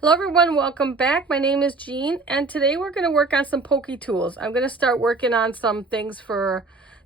Hello everyone, welcome back. My name is Jean and today we're going to work on some Pokey tools. I'm going to start working on some things to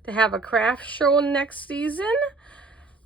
have a craft show next season.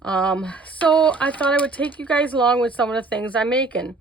So I thought I would take you guys along with some of the things I'm making.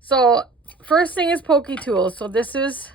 So first thing is Pokey tools. So this is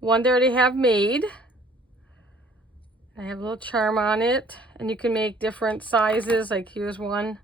one they already have made. I have a little charm on it and you can make different sizes. Like here's one.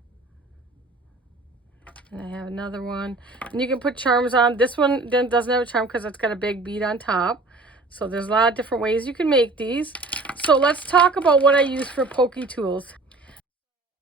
And I have another one. And you can put charms on. This one then doesn't have a charm because it's got a big bead on top. So there's a lot of different ways you can make these. So let's talk about what I use for Pokey tools.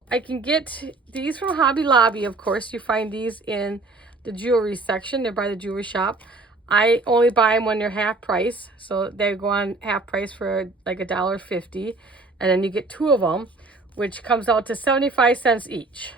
I can get these from Hobby Lobby, of course. You find these in the jewelry section. They're by the jewelry shop. I only buy them when they're half price. So they go on half price for like $1.50. And then you get 2 of them, which comes out to 75 cents each.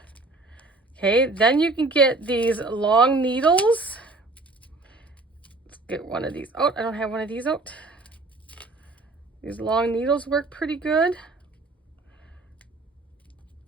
Okay, then you can get these long needles. Let's get one of these out. I don't have one of these out. These long needles work pretty good.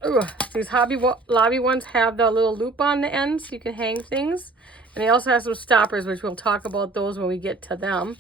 Ooh, these Hobby Lobby ones have the little loop on the end so you can hang things. And they also have some stoppers, which we'll talk about those when we get to them.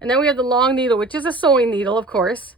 And then we have the long needle, which is a sewing needle, of course.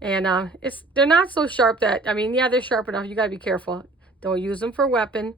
And they're not so sharp that, I mean, yeah, they're sharp enough. You got to be careful. Don't use them for a weapon.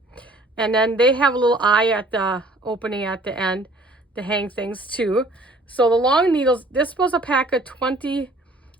And then they have a little eye at the opening at the end to hang things too. So the long needles, this was a pack of 20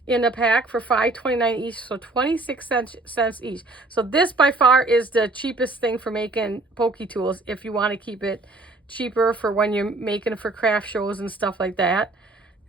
in a pack for $5.29 each, so 26 cents each. So this by far is the cheapest thing for making Pokey tools if you want to keep it cheaper for when you're making for craft shows and stuff like that.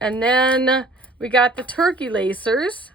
And then we got the turkey lacers.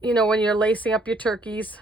You know, when you're lacing up your turkeys,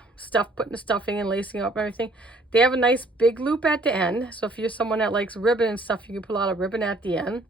putting the stuffing and lacing up everything. They have a nice big loop at the end. So if you're someone that likes ribbon and stuff, you can pull out a ribbon at the end.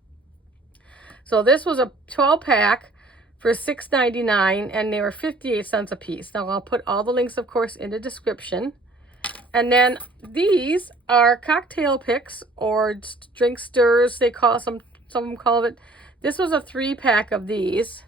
So this was a 12 pack for $6.99 and they were 58 cents a piece. Now I'll put all the links, of course, in the description. And then these are cocktail picks or drink stirs. They call some of them call it. This was a 3 pack of these.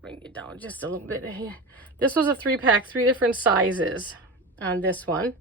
Bring it down just a little bit here. This was a 3 pack, 3 different sizes on this one.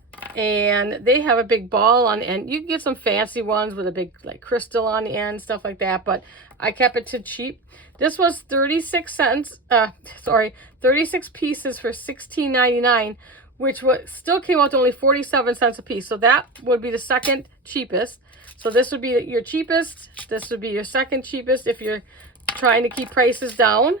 And they have a big ball on the end. You can get some fancy ones with a big like crystal on the end, stuff like that, but I kept it to cheap. This was 36 cents, 36 pieces for $16.99, which still came out to only 47 cents a piece. So that would be the second cheapest. So this would be your cheapest. This would be your second cheapest if you're trying to keep prices down.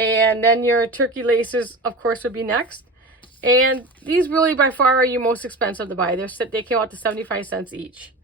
And then your turkey laces, of course, would be next. And these really by far are your most expensive to buy. They came out to 75 cents each.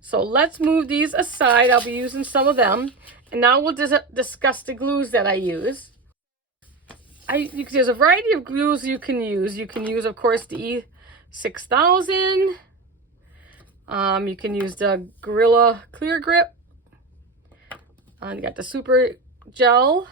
So let's move these aside. I'll be using some of them. And now we'll discuss the glues that I use. There's a variety of glues you can use. You can use, of course, the E6000. You can use the Gorilla Clear Grip. You got the Super Gel.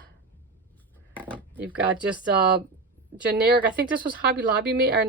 You've got just generic. I think this was Hobby Lobby made, or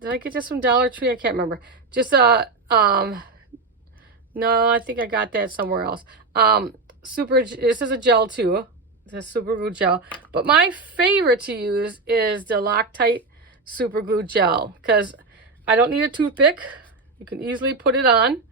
did I get this from Dollar Tree? I can't remember. Just no, I think I got that somewhere else. This is a gel too. It's a super glue gel. But my favorite to use is the Loctite super glue gel because I don't need a toothpick. You can easily put it on,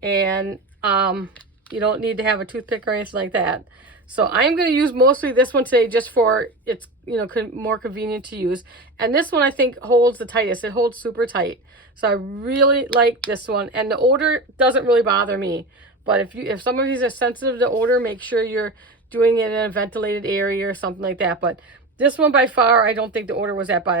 and you don't need to have a toothpick or anything like that. So I'm going to use mostly this one today just for it's, you know, more convenient to use. And this one I think holds the tightest. It holds super tight. So I really like this one. And the odor doesn't really bother me. But if some of these are sensitive to odor, make sure you're doing it in a ventilated area or something like that. But this one by far, I don't think the odor was that bad.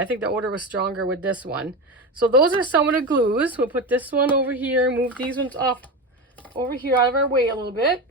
I think the odor was stronger with this one. So those are some of the glues. We'll put this one over here, move these ones off over here out of our way a little bit.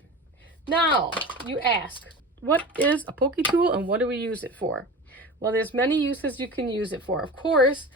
Now, you ask, what is a Pokey tool and what do we use it for? Well, there's many uses you can use it for. Of course,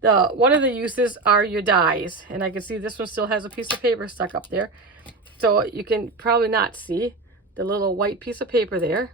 one of the uses are your dies. And I can see this one still has a piece of paper stuck up there. So you can probably not see the little white piece of paper there.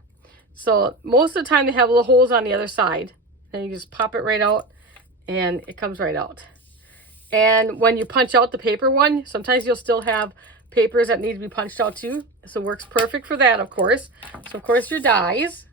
So most of the time they have little holes on the other side. And you just pop it right out and it comes right out. And when you punch out the paper one, sometimes you'll still have papers that need to be punched out too. So it works perfect for that, of course. So of course your dies.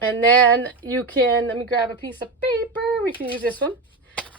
And then you can, let me grab a piece of paper. We can use this one.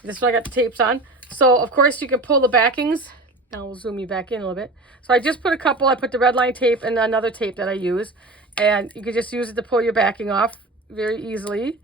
This one I got the tapes on. So, of course, you can pull the backings. Now we'll zoom you back in a little bit. So I just put a couple. I put the red line tape and another tape that I use. And you can just use it to pull your backing off very easily.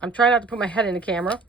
I'm trying not to put my head in the camera.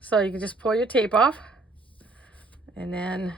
So you can just pull your tape off. And then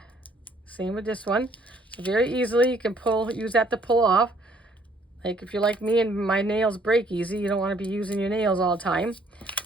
same with this one. So very easily you can use that to pull off. Like if you're like me and my nails break easy, you don't want to be using your nails all the time.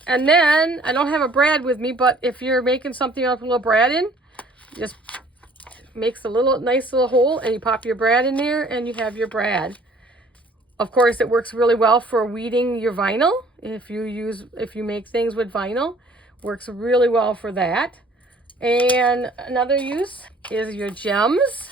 And then I don't have a brad with me, but if you're making something up, a little brad in, just makes a nice little hole, and you pop your brad in there and you have your brad. Of course, it works really well for weeding your vinyl. If you make things with vinyl, works really well for that. And another use is your gems.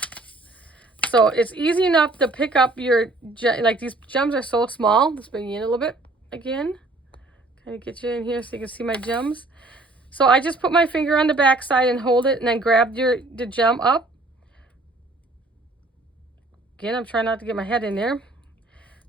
So it's easy enough to pick up your, like these gems are so small. Let's bring you in a little bit again. Kind of get you in here so you can see my gems. So I just put my finger on the back side and hold it, and then grab the gem up. Again, I'm trying not to get my head in there.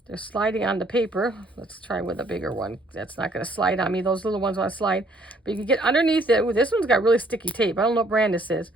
They're sliding on the paper. Let's try with a bigger one. That's not going to slide on me. Those little ones want to slide. But you can get underneath it. Ooh, this one's got really sticky tape. I don't know what brand this is.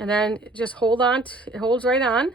And then just hold on. It holds right on.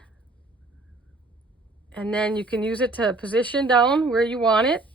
And then you can use it to position down where you want it.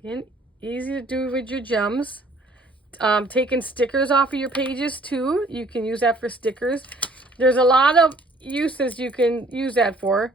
Again, easy to do with your gems. Taking stickers off of your pages too. You can use that for stickers. There's a lot of uses you can use that for.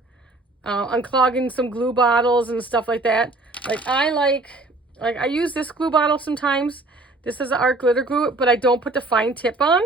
Unclogging some glue bottles and stuff like that. Like I use this glue bottle sometimes. This is art glitter glue, but I don't put the fine tip on.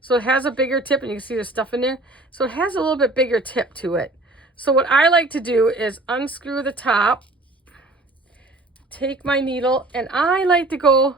So it has a bigger tip, and you can see there's stuff in there. So it has a little bit bigger tip to it. So what I like to do is unscrew the top, take my needle, and I like to go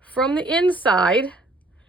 from the inside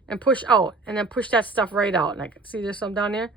and push out, and then push that stuff right out. And I can see there's some down there.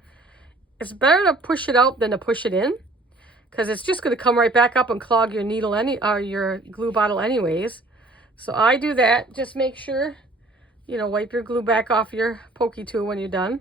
It's better to push it out than to push it in, because it's just going to come right back up and clog your needle or your glue bottle anyways. So I do that. Just make sure, wipe your glue back off your Pokey tool when you're done.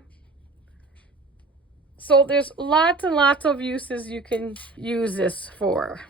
So there's lots and lots of uses you can use this for.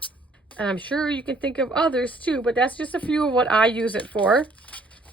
And I'm sure you can think of others too, but that's just a few of what I use it for.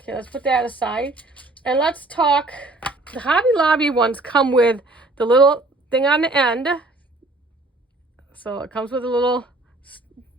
Okay, let's put that aside. And let's talk, the Hobby Lobby ones come with the little thing on the end. So it comes with a little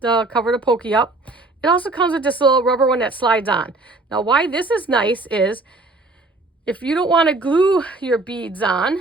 cover to Pokey up. It also comes with this little rubber one that slides on. Now, why this is nice is if you don't want to glue your beads on,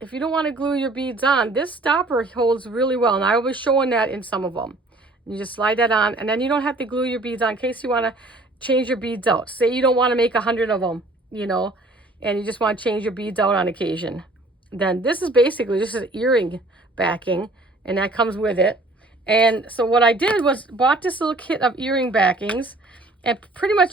this stopper holds really well. And I was showing that in some of them. You just slide that on, and then you don't have to glue your beads on in case you want to change your beads out. Say you don't want to make 100 of them, and you just want to change your beads out on occasion. Then this is basically just an earring backing, and that comes with it. And so what I did was bought this little kit of earring backings, and pretty much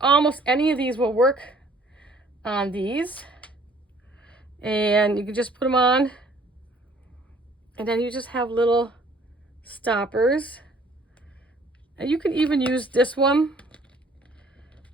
almost any of these will work on these. And you can just put them on, and then you just have little stoppers. And you can even use this one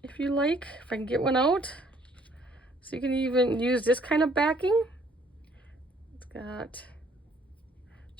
if you like, if I can get one out. So you can even use this kind of backing. It's got,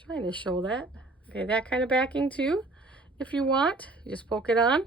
trying to show that. Okay, that kind of backing too, if you want. You just poke it on,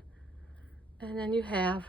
and then you have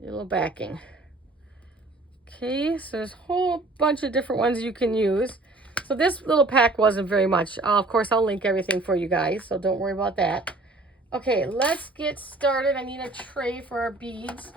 your little backing. Okay, so there's a whole bunch of different ones you can use. So this little pack wasn't very much. Of course, I'll link everything for you guys, so don't worry about that. Okay, let's get started. I need a tray for our beads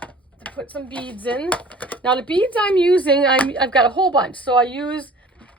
to put some beads in. Now the beads I'm using, I've got a whole bunch. So I use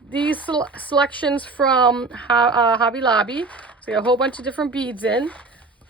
these selections from Hobby Lobby. So I got a whole bunch of different beads in.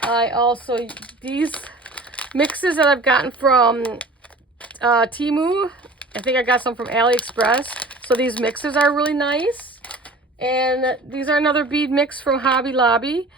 I also, these mixes that I've gotten from Temu. I think I got some from AliExpress. So these mixes are really nice. And these are another bead mix from Hobby Lobby.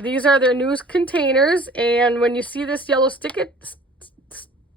These are their new containers. And when you see this yellow sticker,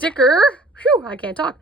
whew, I can't talk.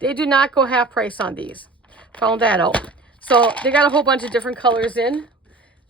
They do not go half price on these. Found that out. So they got a whole bunch of different colors in.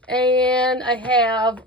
And I have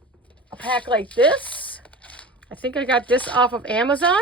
a pack like this. I think I got this off of Amazon.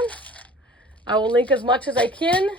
I will link as much as I can.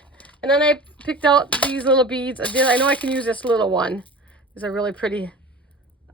And then I picked out these little beads. Again, I know I can use this little one. These are really pretty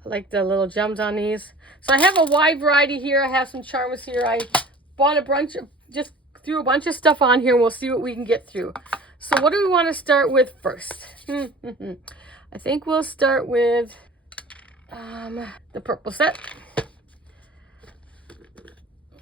I like the little gems on these. So I have a wide variety here. I have some charms here. I bought a bunch of, just threw a bunch of stuff on here, and we'll see what we can get through. So what do we want to start with first? I think we'll start with the purple set.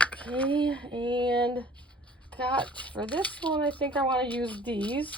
Okay, and for this one, I think I want to use these.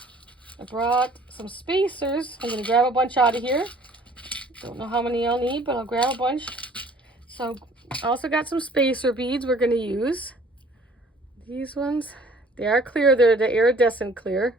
I brought some spacers. I'm going to grab a bunch out of here. Don't know how many I'll need, but I'll grab a bunch. So I also got some spacer beads we're going to use. These ones, they are clear. They're the iridescent clear.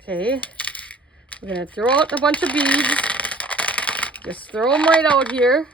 Okay, we're going to throw out a bunch of beads. Just throw them right out here.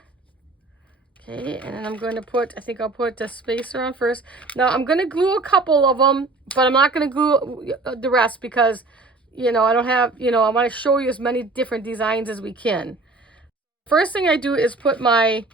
Okay, and then I'm going to put, I think I'll put the spacer on first. Now I'm going to glue a couple of them, but I'm not going to glue the rest because, you know, I don't have, you know, I want to show you as many different designs as we can. First thing I do is put my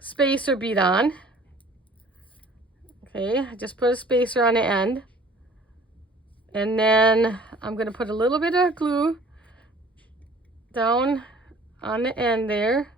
spacer bead on. Okay, I just put a spacer on the end. And then I'm going to put a little bit of glue down on the end there.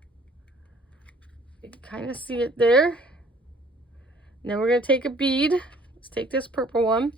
You can kind of see it there. And then we're going to take a bead. Let's take this purple one.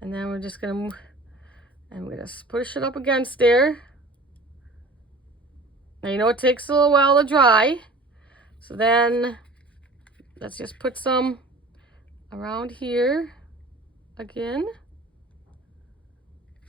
And then we're just going to, I'm going to push it up against there. Now, you know, it takes a little while to dry. So then let's just put some around here again.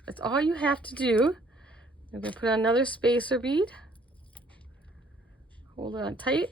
That's all you have to do. I'm going to put on another spacer bead. Hold it on tight.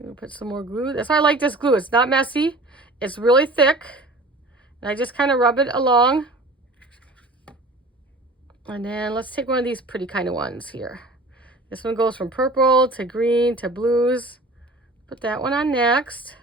I'm going to put some more glue. That's why I like this glue. It's not messy. It's really thick. And I just kind of rub it along. And then let's take one of these pretty kind of ones here. This one goes from purple to green to blues. Put that one on next.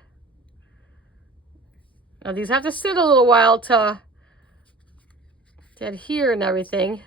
Now these have to sit a little while to adhere and everything.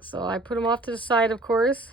So I put them off to the side, of course.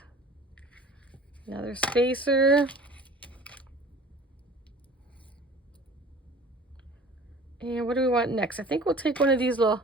Another spacer. And what do we want next? I think we'll take one of these little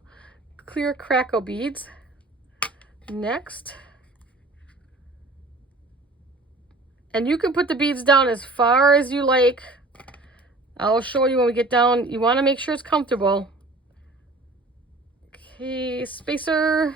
clear crackle beads next. And you can put the beads down as far as you like. I'll show you when we get down. You want to make sure it's comfortable. Okay, spacer.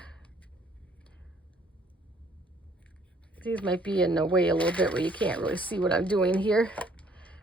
These might be in the way a little bit where you can't really see what I'm doing here.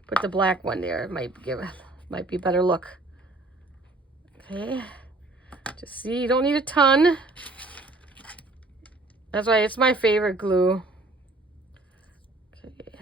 Put the black one there. It might be a better look. Okay. Just see, you don't need a ton. That's why it's my favorite glue. Okay.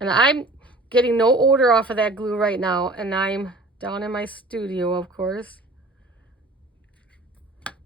And I'm getting no odor off of that glue right now, and I'm down in my studio, of course.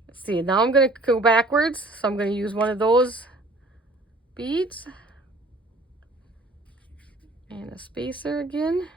Let's see, now I'm going to go backwards, so I'm going to use one of those beads. And a spacer again.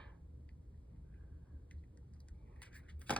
And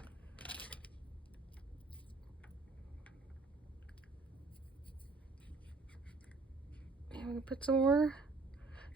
I'm going to put some more.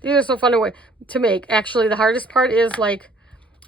These are so fun to make. Actually, the hardest part is like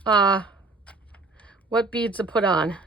what beads to put on.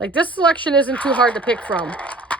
Like this selection isn't too hard to pick from.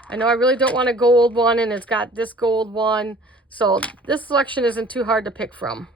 I know I really don't want a gold one, and it's got this gold one. So this selection isn't too hard to pick from.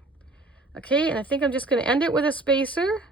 Okay, and I think I'm just going to end it with a spacer.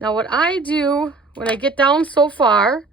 Now what I do when I get down so far,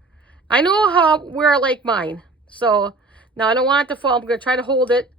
I know where I like mine. So now I don't want it to fall. I'm going to try to hold it.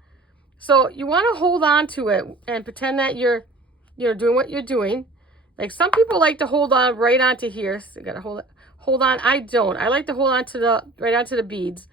So you want to hold on to it and pretend that you're doing what you're doing. Like some people like to hold on right onto here. So you got to hold on. I don't. I like to hold on to right onto the beads,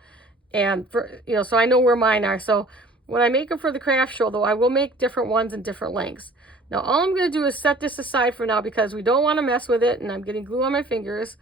and so I know where mine are. So when I make them for the craft show, though, I will make different ones in different lengths. Now all I'm going to do is set this aside for now because we don't want to mess with it, and I'm getting glue on my fingers,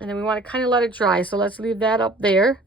and then we want to kind of let it dry. So let's leave that up there.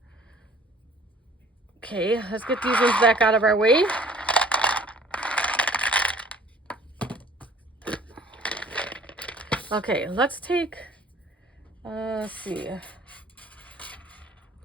Okay, let's get these ones back out of our way. Okay, let's take, let's see.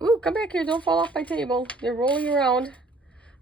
Ooh, come back here, don't fall off my table. You're rolling around.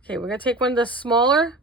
Okay, we're gonna take one of the smaller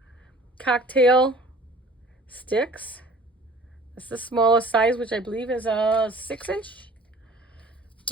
cocktail sticks. That's the smallest size, which I believe is a 6-inch.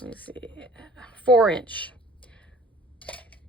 Let me see, 4-inch.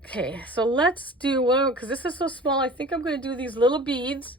Okay, so let's do one, because this is so small, I think I'm going to do these little beads.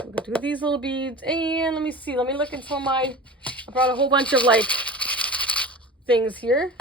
I'm going to do these little beads, and let me see, let me look into I brought a whole bunch of like things here.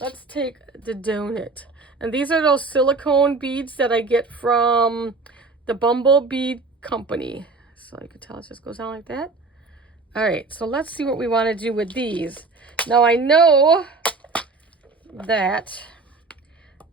Let's take the donut. And these are those silicone beads that I get from the Bumble Bead Company. So you can tell it just goes down like that. All right, so let's see what we want to do with these. Now I know that,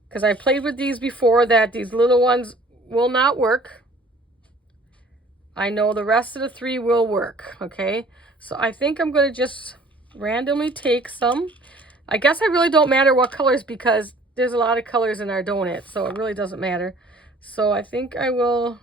because I played with these before, that these little ones will not work. I know the rest of the 3 will work, okay? So I think I'm going to just randomly take some. I guess I really don't matter what colors, because there's a lot of colors in our donut, so it really doesn't matter. So I think I will,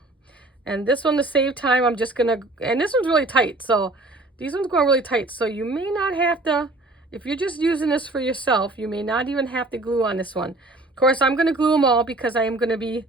and this one to save time, I'm just gonna, and this one's really tight, so these ones go really tight, so you may not have to, if you're just using this for yourself, you may not even have to glue on this one. Of course, I'm gonna glue them all because I am gonna be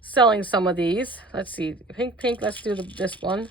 selling some of these. Let's see, pink, let's do this one.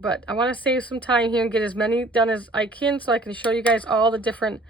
But I want to save some time here and get as many done as I can so I can show you guys all the different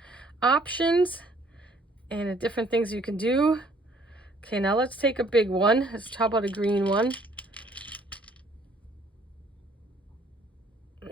options and the different things you can do. Okay, now let's take a big one. Let's talk about a green one.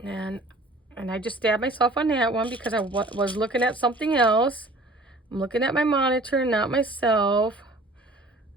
And I just stabbed myself on that one because I was looking at something else. I'm looking at my monitor, not myself.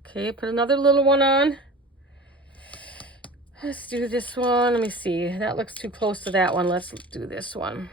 Okay, put another little one on. Let's do this one. Let me see. That looks too close to that one. Let's do this one.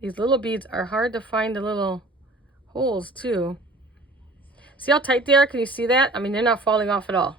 These little beads are hard to find the little holes too. See how tight they are? Can you see that? I mean, they're not falling off at all.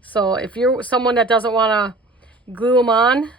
So if you're someone that doesn't want to glue them on,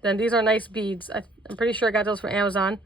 then these are nice beads. I'm pretty sure I got those from Amazon.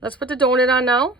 Let's put the donut on now.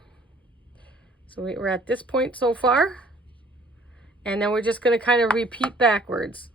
So we're at this point so far. And then we're just going to kind of repeat backwards.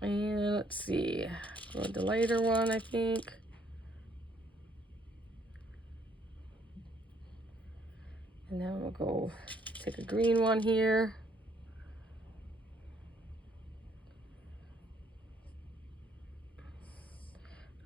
And let's see. Go with the lighter one, I think. And then we'll go take a green one here.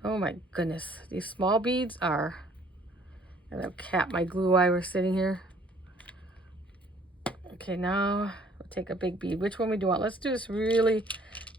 Oh my goodness. These small beads are... I'm going to cap my glue while we're sitting here. Okay, now... take a big bead. Which one we do want? Let's do this really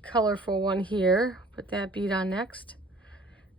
colorful one here. Put that bead on next.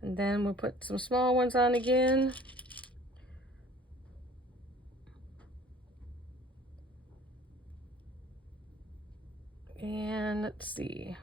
And then we'll put some small ones on again. And let's see.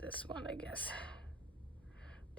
This one, I guess.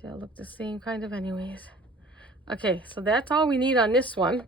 They'll look the same kind of anyways. Okay, so that's all we need on this one.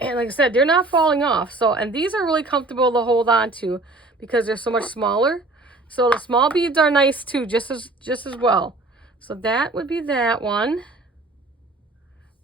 And like I said, they're not falling off. So, and these are really comfortable to hold on to because they're so much smaller. So the small beads are nice too, just as well. So that would be that one.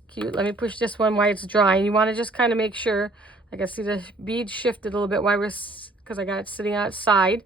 Cute. Let me push this one while it's dry. And you want to just kind of make sure, like I see the bead shifted a little bit while because I got it sitting outside.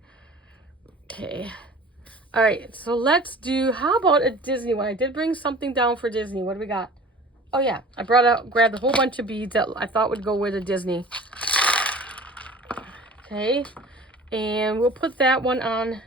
Okay. All right. So let's do, how about a Disney one? I did bring something down for Disney. What do we got? Oh yeah, I grabbed a whole bunch of beads that I thought would go with a Disney. Okay, and we'll put that one on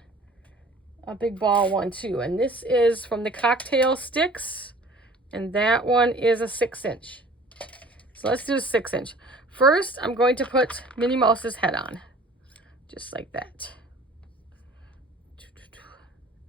a big ball one too. And this is from the Cocktail Sticks, and that one is a 6-inch. So let's do a 6-inch. First, I'm going to put Minnie Mouse's head on, just like that.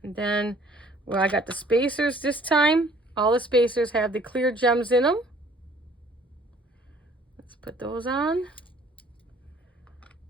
And then, well, I got the spacers this time. All the spacers have the clear gems in them. Let's put those on.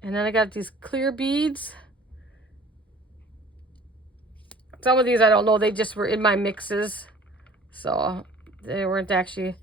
And then I got these clear beads. Some of these I don't know, they just were in my mixes. So they weren't actually.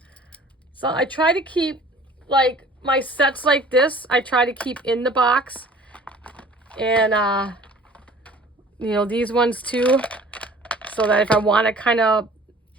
So I try to keep like my sets like this, I try to keep in the box. And you know, these ones too. So that if I want to kind of,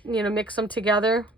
you know, mix them together.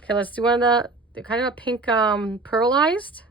Okay, let's do one of the kind of a pink pearlized.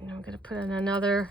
And I'm gonna put in another,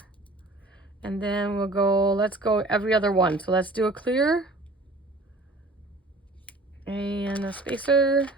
and then we'll go, let's go every other one. So let's do a clear and a spacer.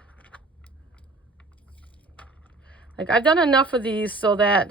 Like I've done enough of these so that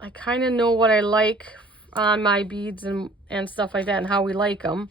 I kind of know what I like on my beads and stuff like that, and how we like them.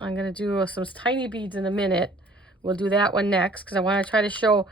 I'm going to do some tiny beads in a minute. We'll do that one next because I want to try to show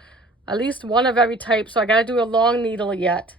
at least one of every type. So I got to do a long needle yet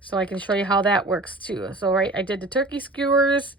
so I can show you how that works too. So right, I did the turkey skewers.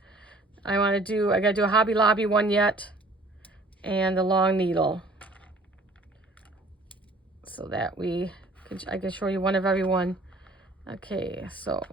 I got to do a Hobby Lobby one yet and the long needle. So that I can show you one of every one. Okay, so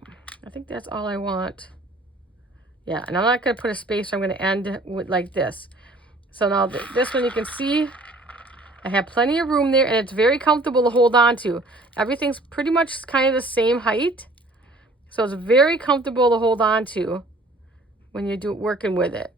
I think that's all I want. Yeah, and I'm not going to put a spacer. I'm going to end with like this. So now this one you can see I have plenty of room there, and it's very comfortable to hold on to. Everything's pretty much kind of the same height. So it's very comfortable to hold on to when you're working with it.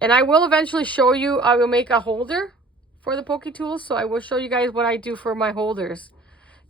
And I will eventually show you, I will make a holder for the Pokey tools. So I will show you guys what I do for my holders.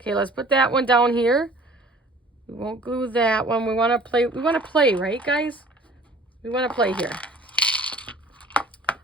Okay, let's put that one down here. We won't glue that one. We want to play, right, guys? We want to play here.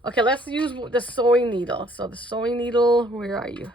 Okay, let's use the sewing needle. So the sewing needle, where are you?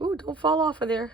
Ooh, don't fall off of there.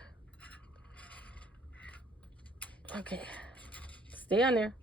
Okay, stay on there.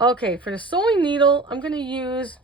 Okay, for the sewing needle, I'm going to use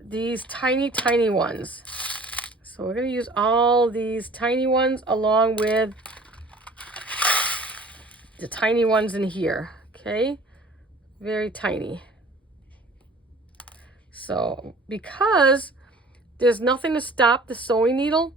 these tiny, tiny ones. So we're going to use all these tiny ones along with the tiny ones in here. Okay, very tiny. So because there's nothing to stop the sewing needle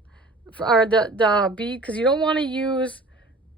or the bead, because you don't want to use,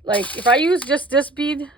like if I use just this bead,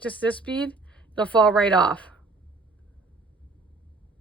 it'll fall right off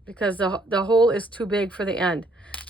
because the hole is too big for the end.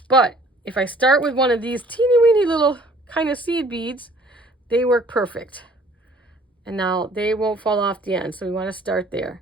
But if I start with one of these teeny weeny little kind of seed beads, they work perfect. And now they won't fall off the end. So we want to start there.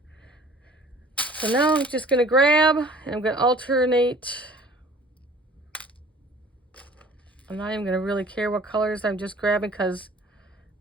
So now I'm just going to grab and I'm going to alternate. I'm not even going to really care what colors I'm just grabbing because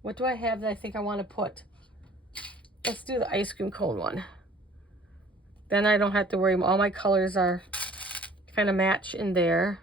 what do I have that I think I want to put? Let's do the ice cream cone one. Then I don't have to worry. All my colors are kind of match in there.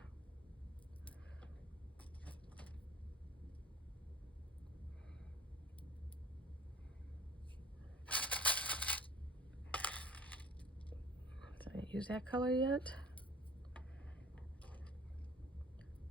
Use that color yet?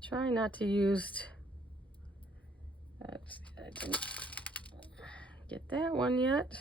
Try not to use. I didn't get that one yet.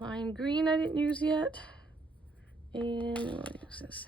Lime green I didn't use yet, and we'll use this.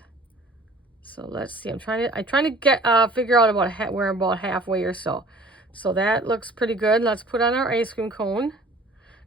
So let's see. I'm trying to get figure out about we're about halfway or so. So that looks pretty good. Let's put on our ice cream cone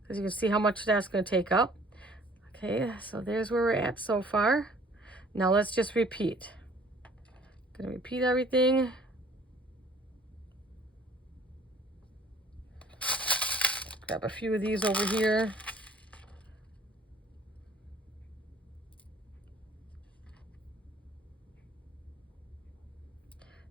because you can see how much that's going to take up. Okay, so there's where we're at so far. Now let's just repeat. I'm gonna repeat everything. Grab a few of these over here.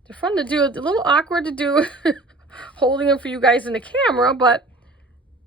They're fun to do. It's a little awkward to do holding them for you guys in the camera, but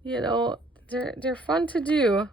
you know, they're fun to do.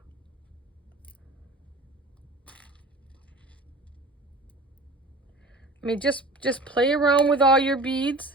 I mean, just play around with all your beads.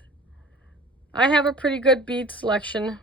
I have a pretty good bead selection.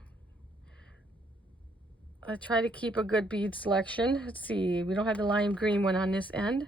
I try to keep a good bead selection. Let's see, we don't have the lime green one on this end.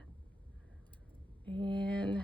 And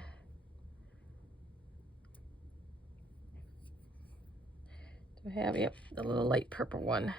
do I have, yep, the little light purple one.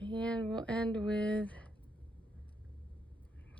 And we'll end with,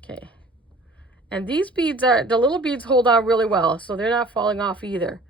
okay. And these beads are, the little beads hold on really well, so they're not falling off either.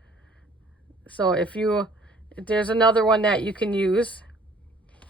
So if there's another one that you can use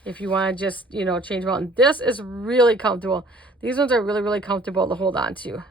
if you want to just, you know, change them out. And this is really comfortable. These ones are really, really comfortable to hold on to.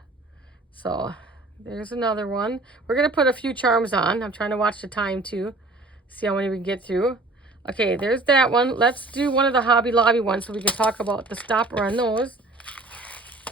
So there's another one. We're going to put a few charms on. I'm trying to watch the time too. See how many we can get through. Okay, there's that one. Let's do one of the Hobby Lobby ones so we can talk about the stopper on those.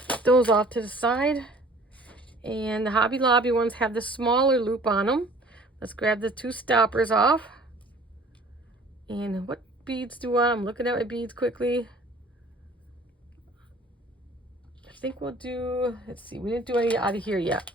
Put those off to the side. And the Hobby Lobby ones have the smaller loop on them. Let's grab the 2 stoppers off. And what beads do I want? I'm looking at my beads quickly. I think we'll do, let's see, we didn't do any out of here yet.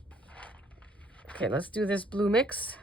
Okay, let's do this blue mix.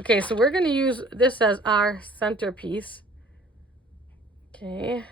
Okay, so we're going to use this as our centerpiece. Okay,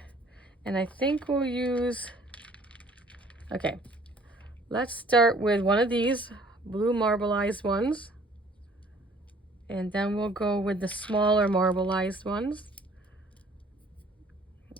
and I think we'll use, okay, let's start with one of these blue marbleized ones. And then we'll go with the smaller marbleized ones.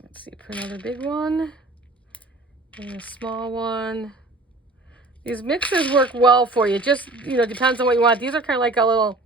Let's see, for another big one. And a small one. These mixes work well for you. Just, you know, depends on what you want. These are kind of like a little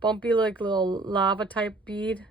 bumpy, like little lava type bead.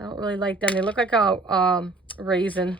I don't really like them. They look like a raisin,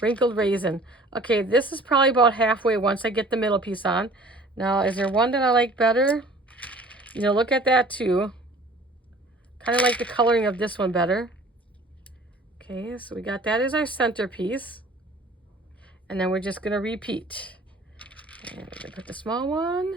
wrinkled raisin. Okay, this is probably about halfway once I get the middle piece on. Now, is there one that I like better? You know, look at that too. Kind of like the coloring of this one better. Okay, so we got that as our centerpiece. And then we're just going to repeat. And we're going to put the small one.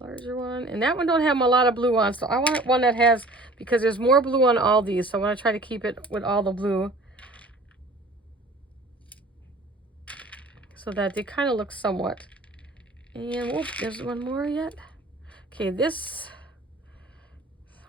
Larger one. And that one don't have a lot of blue on, so I want one that has, because there's more blue on all these, so I want to try to keep it with all the blue. So that they kind of look somewhat. And whoop, there's one more yet. Okay, this,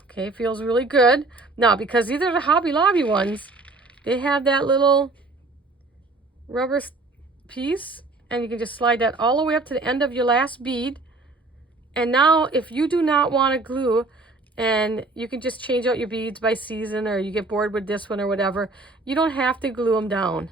okay, feels really good. Now, because these are the Hobby Lobby ones, they have that little rubber piece, and you can just slide that all the way up to the end of your last bead. And now, if you do not want to glue, and you can just change out your beads by season, or you get bored with this one or whatever, you don't have to glue them down.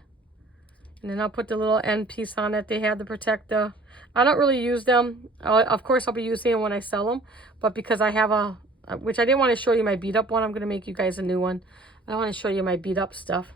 And then I'll put the little end piece on it. They have to protect the, I don't really use them. Of course, I'll be using them when I sell them. But because I have a, which I didn't want to show you my beat up one, I'm going to make you guys a new one. I want to show you my beat up stuff.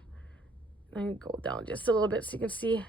Let me go down just a little bit so you can see.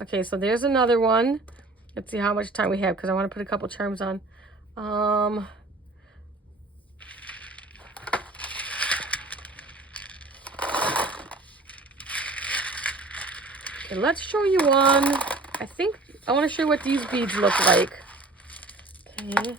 Okay, so there's another one. Let's see how much time we have, because I want to put a couple charms on. Okay, let's show you one. I think I want to show you what these beads look like. Okay.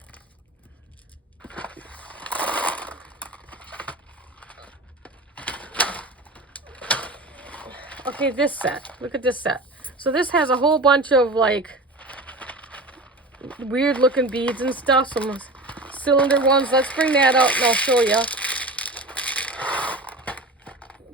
Okay, this set. Look at this set. So this has a whole bunch of like weird looking beads and stuff. Some cylinder ones. Let's bring that out and I'll show you.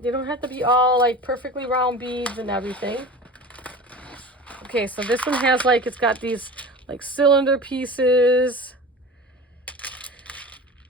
They don't have to be all like perfectly round beads and everything. Okay, so this one has like, it's got these like cylinder pieces.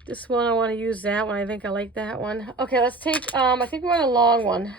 This one, I want to use that one. I think I like that one. Okay, let's take, I think we want a long one.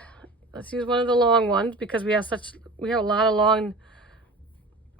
Let's use one of the long ones because we have a lot of long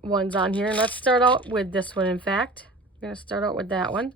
ones on here. And let's start out with this one, in fact. We're going to start out with that one.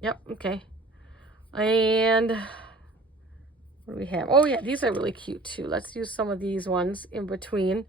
Yep, okay. And what do we have? Oh yeah, these are really cute too. Let's use some of these ones in between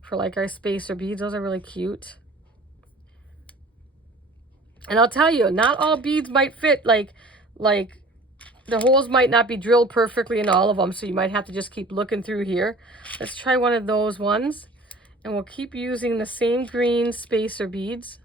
for like our spacer beads. Those are really cute. And I'll tell you, not all beads might fit, like the holes might not be drilled perfectly in all of them, so you might have to just keep looking through here. Let's try one of those ones, and we'll keep using the same green spacer beads.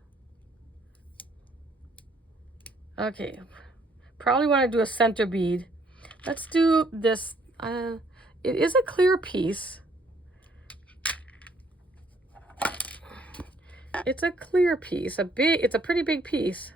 Okay, probably want to do a center bead. Let's do this. It is a clear piece. It's a clear piece. It's a pretty big piece.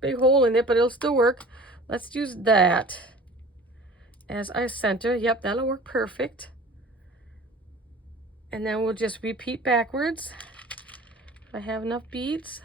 Big hole in it, but it'll still work. Let's use that as our center. Yep, that'll work perfect. And then we'll just repeat backwards. If I have enough beads.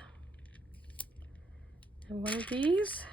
And one of these.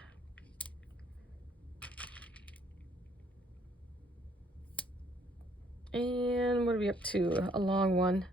And what are we up to? A long one.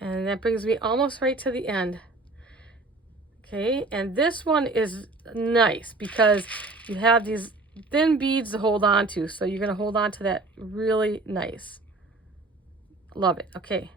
And that brings me almost right to the end. Okay, and this one is nice because you have these thin beads to hold on to. So you're going to hold on to that really nice. Love it. Okay.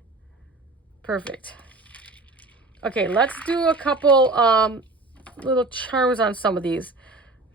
Perfect. Okay, let's do a couple little charms on some of these.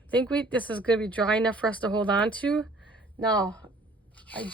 I think this is going to be dry enough for us to hold on to. Now, I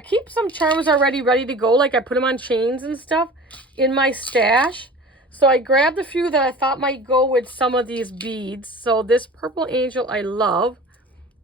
keep some charms already ready to go. Like I put them on chains and stuff in my stash. So I grabbed a few that I thought might go with some of these beads. So this purple angel, I love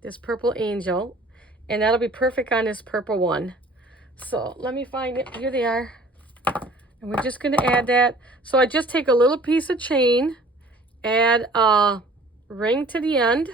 this purple angel. And that'll be perfect on this purple one. So let me find it. Here they are. And we're just going to add that. So I just take a little piece of chain, add a ring to the end.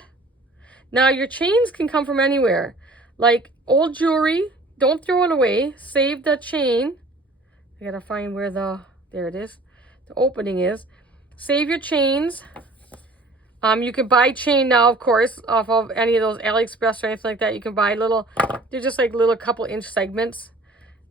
Now your chains can come from anywhere. Like old jewelry, don't throw it away. Save the chain. I got to find where there it is. The opening is. Save your chains. You can buy chain now, of course, off of any of those AliExpress or anything like that. You can buy they're just like little couple-inch segments.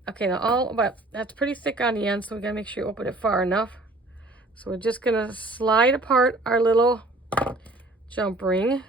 Okay, now but that's pretty thick on the end, so we gotta make sure you open it far enough. So we're just gonna slide apart our little jump ring.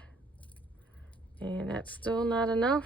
And that's still not enough.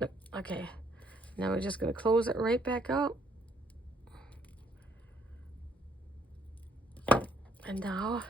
Nope. Okay, now we're just gonna close it right back up. And now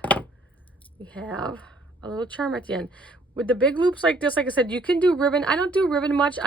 we have a little charm at the end. With the big loops like this, like I said, you can do ribbon. I don't do ribbon much.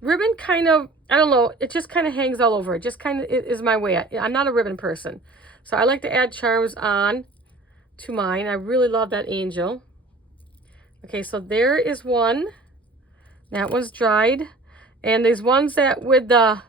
Ribbon kind of, I don't know, it just kind of hangs all over. It just kind of is my way. I'm not a ribbon person. So I like to add charms on to mine. I really love that angel. Okay, so there is one. That one's dried. And there's ones that with the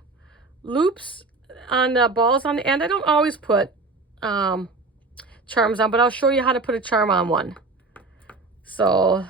loops on the balls on the end, I don't always put charms on, but I'll show you how to put a charm on one. So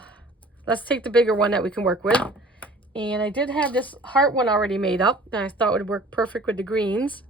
let's take the bigger one that we can work with. And I did have this heart one already made up that I thought would work perfect with the greens.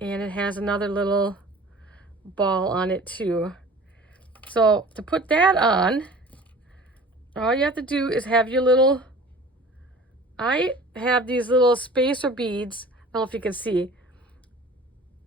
And it has another little ball on it too. So to put that on, all you have to do is have your little, I have these little spacer beads. I don't know if you can see.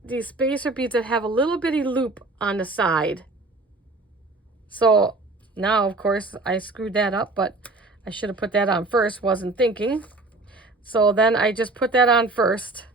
These spacer beads that have a little bitty loop on the side. So now, of course, I screwed that up, but I should have put that on first, wasn't thinking. So then I just put that on first.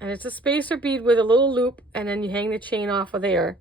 And it's a spacer bead with a little loop, and then you hang the chain off of there.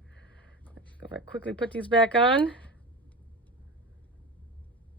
If I quickly put these back on,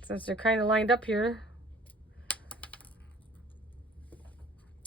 since they're kind of lined up here.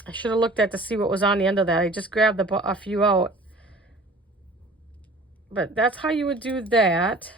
I should have looked at to see what was on the end of that. I just grabbed a few out. But that's how you would do that.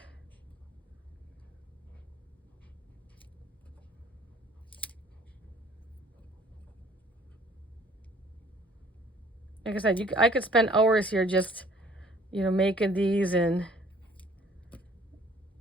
Like I said, I could spend hours here just, making these and...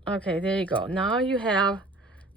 Okay, there you go. Now you have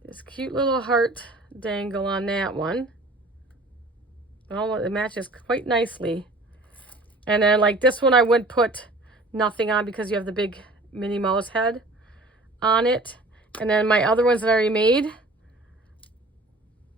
this cute little heart dangle on that one. It matches quite nicely. And then like this one, I wouldn't put nothing on because you have the big Minnie Mouse head on it. And then my other ones that I already made,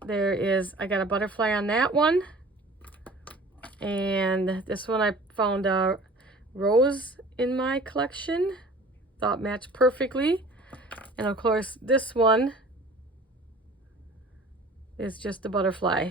I got a butterfly on that one. And this one I found a rose in my collection. Thought matched perfectly. And of course this one is just the butterfly.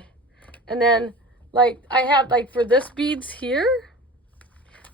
And then like I have like for this beads here,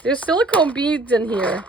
there's silicone beads in here.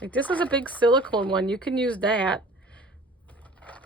Like this is a big silicone one. You can use that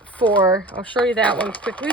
for, I'll show you that one quickly.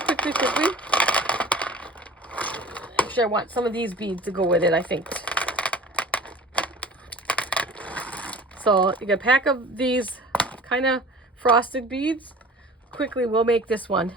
Actually, I want some of these beads to go with it, I think. So you get a pack of these kind of frosted beads. Quickly, we'll make this one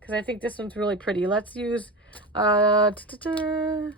because I think this one's really pretty. Let's use Hobby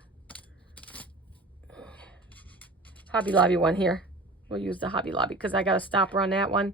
Lobby one here. We'll use the Hobby Lobby because I got a stopper on that one.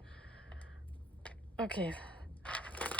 Okay,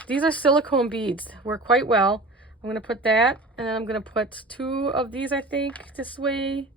these are silicone beads. Work quite well. I'm going to put that, and then I'm going to put 2 of these, I think, this way.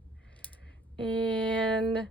And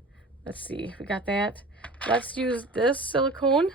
let's see, we got that. Let's use this silicone.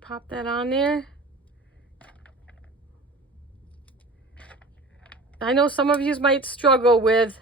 Pop that on there. I know some of you might struggle with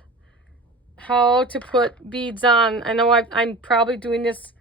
how to put beads on. I know I'm probably doing this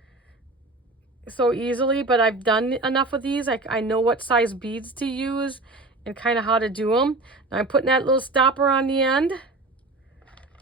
so easily, but I've done enough of these. I know what size beads to use, and kind of how to do them. Now I'm putting that little stopper on the end,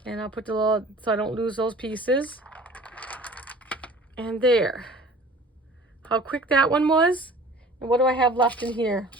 and I'll put the little, so I don't lose those pieces. And there. How quick that one was. And what do I have left in here?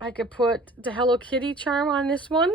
I could put the Hello Kitty charm on this one.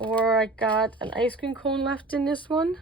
Or I got an ice cream cone left in this one.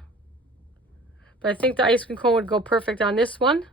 But I think the ice cream cone would go perfect on this one.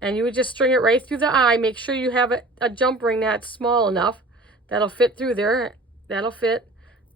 And you would just string it right through the eye. Make sure you have a jump ring that's small enough. That'll fit through there. That'll fit.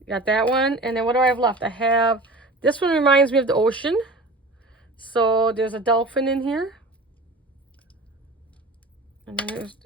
Got that one. And then what do I have left? I have, this one reminds me of the ocean. So there's a dolphin in here. And then there's,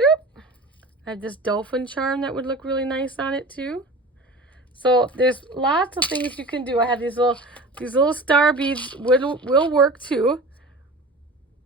I had this dolphin charm that would look really nice on it too. So there's lots of things you can do. I have these little star beads will work too.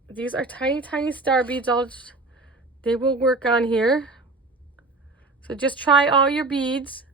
These are tiny, tiny star beads. They will work on here. So just try all your beads.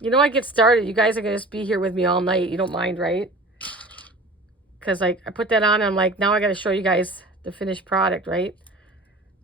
You know, I get started. You guys are going to just be here with me all night. You don't mind, right? Because like I put that on and I'm like, now I got to show you guys the finished product, right?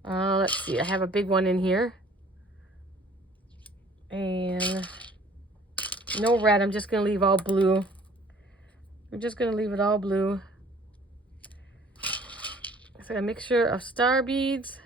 Let's see. I have a big one in here. And no red. I'm just going to leave all blue. I'm just going to leave it all blue. It's like a mixture of star beads.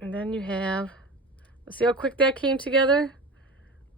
And then you have, see how quick that came together?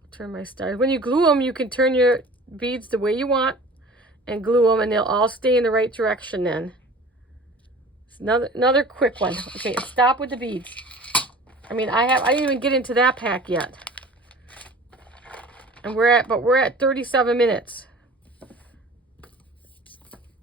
I'll turn my stars. When you glue them, you can turn your beads the way you want and glue them, and they'll all stay in the right direction then. It's another quick one. Okay, stop with the beads. I mean, I didn't even get into that pack yet. And we're at 37 minutes.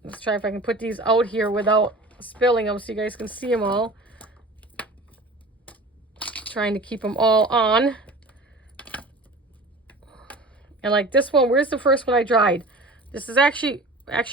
Let's try if I can put these out here without spilling them so you guys can see them all. Trying to keep them all on. And like this one, where's the first one I dried? This is actually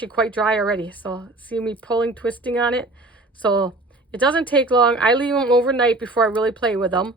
quite dry already. So see me pulling, twisting on it. So it doesn't take long. I leave them overnight before I really play with them.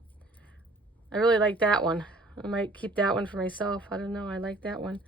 I really like that one. I might keep that one for myself. I don't know. I like that one.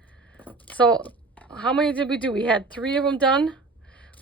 So how many did we do? We had 3 of them done.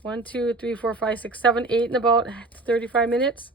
1, 2, 3, 4, 5, 6, 7, 8 in about 35 minutes.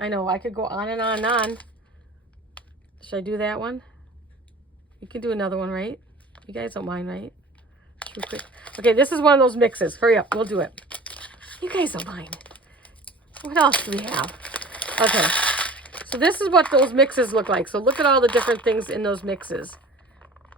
I know, I could go on and on and on. Should I do that one? You can do another one, right? You guys don't mind, right? Too quick. Okay, this is one of those mixes. Hurry up, we'll do it. You guys don't mind. What else do we have? Okay, so this is what those mixes look like. So look at all the different things in those mixes.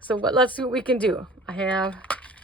So let's see what we can do.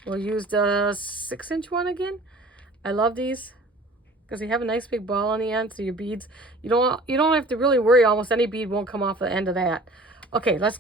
We'll use the 6-inch one again. I love these because they have a nice big ball on the end. So your beads, you don't have to really worry. Almost any bead won't come off the end of that. Okay, let's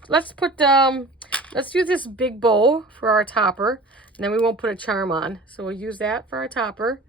do this big bow for our topper, and then we won't put a charm on. So we'll use that for our topper,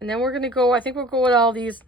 and then we're gonna go. I think we'll go with all these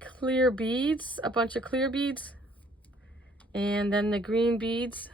clear beads, a bunch of clear beads, and then the green beads,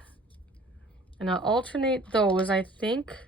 and I'll alternate those. I think.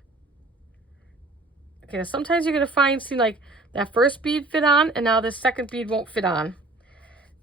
Okay, sometimes you're gonna see like that first bead fit on, and now the second bead won't fit on.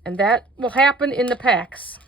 And that will happen in the packs.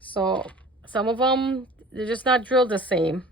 So some of them, they're just not drilled the same.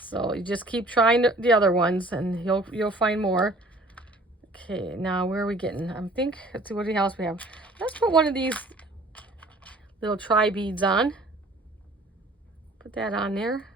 So you just keep trying the other ones, and you'll find more. Okay, now where are we getting? Let's see what else we have. Let's put one of these little tri beads on. Put that on there.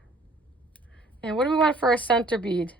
And what do we want for our center bead?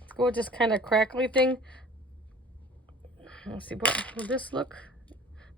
Let's go with this kind of crackly thing. Let's see, what will this look?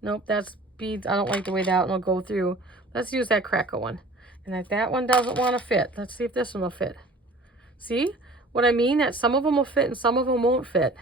Nope, that's beads. I don't like the way that one will go through. Let's use that crackle one. And if that one doesn't want to fit, let's see if this one will fit. See what I mean? That some of them will fit and some of them won't fit.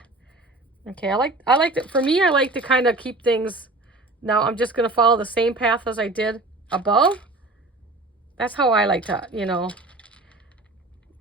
Okay, I like to, for me, I like to kind of keep things. Now I'm just going to follow the same path as I did above. That's how I like to,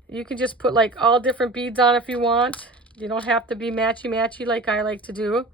You can just put like all different beads on if you want. You don't have to be matchy-matchy like I like to do.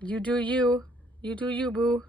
You do you. You do you, boo.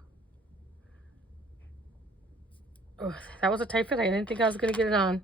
Oh, that was a tight fit. I didn't think I was going to get it on.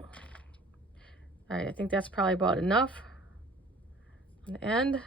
All right, I think that's probably about enough. On the end.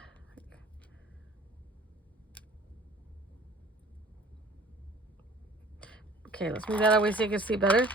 Okay, let's move that away so you can see better.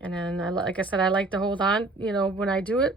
And then, like I said, I like to hold on, you know, when I do it.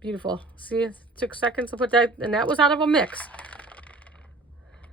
Beautiful. See, it took seconds to put that, and that was out of a mix.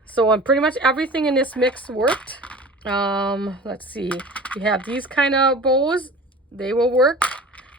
So pretty much everything in this mix worked. Let's see. You have these kind of bows. They will work.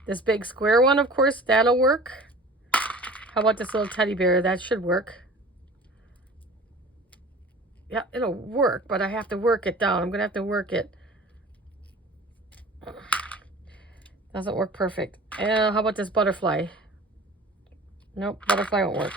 This big square one, of course, that'll work. How about this little teddy bear? That should work. Yeah, it'll work, but I have to work it down. I'm going to have to work it. Doesn't work perfect. And how about this butterfly? Nope, butterfly won't work.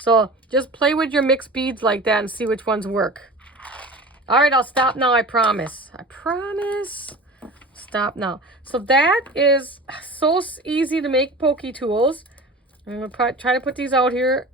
So just play with your mixed beads like that and see which ones work. All right, I'll stop now, I promise. I promise. Stop now. So that is so easy to make pokey tools. I'm going to try to put these out here.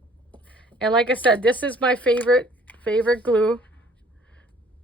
And like I said, this is my favorite glue.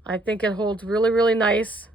I think it holds really, really nice.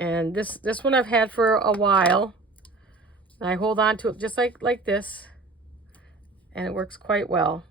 And this one I've had for a while. I hold on to it just like this. And it works quite well.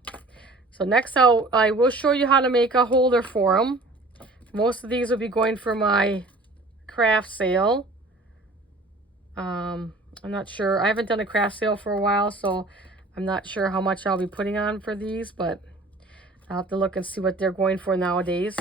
So next I will show you how to make a holder for them. Most of these will be going for my craft sale. I'm not sure. I haven't done a craft sale for a while, so I'm not sure how much I'll be putting on for these, but I'll have to look and see what they're going for nowadays.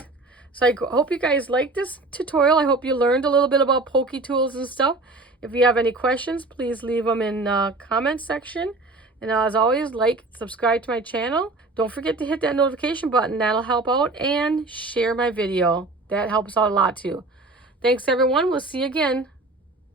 So I hope you guys liked this tutorial. I hope you learned a little bit about pokey tools and stuff. If you have any questions, please leave them in the comment section. And as always, like, subscribe to my channel. Don't forget to hit that notification button. That'll help out. And share my video. That helps out a lot too. Thanks, everyone. We'll see you again.